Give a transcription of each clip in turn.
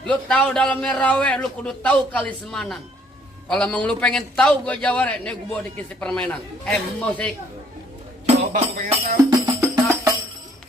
Lu tahu dalamnya rawe, lu kudu tahu kali semanan. Kalau emang lu pengen tahu gue jawara, nih gue bawa dikisi permainan. Musik. Coba aku pengen tahu.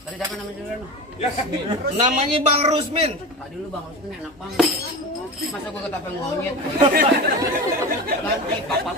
Tadi siapa namanya Juliano? Namanya Bang Rusmin. Tadi lu Bang Rusmin enak banget. Masa gue ketapeng monyet? Ganti papat.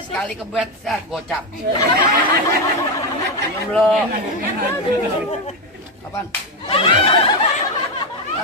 Sekali kebet, gocap. Diam lo. Kapan?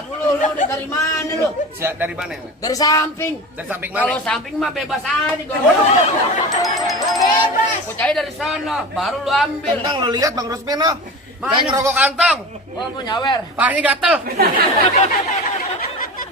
Dulu lu udah dari mana lu? Dari mana? Dari samping. Dari samping mana? Kalau samping mah bebas aja gua. Bebas. Gua cari dari sana, baru lu ambil. Tentang lo lihat Bang Rusmin lo. Mana? Kayak ngerokok kantong. Oh, mau nyawer. Pahanya gatel.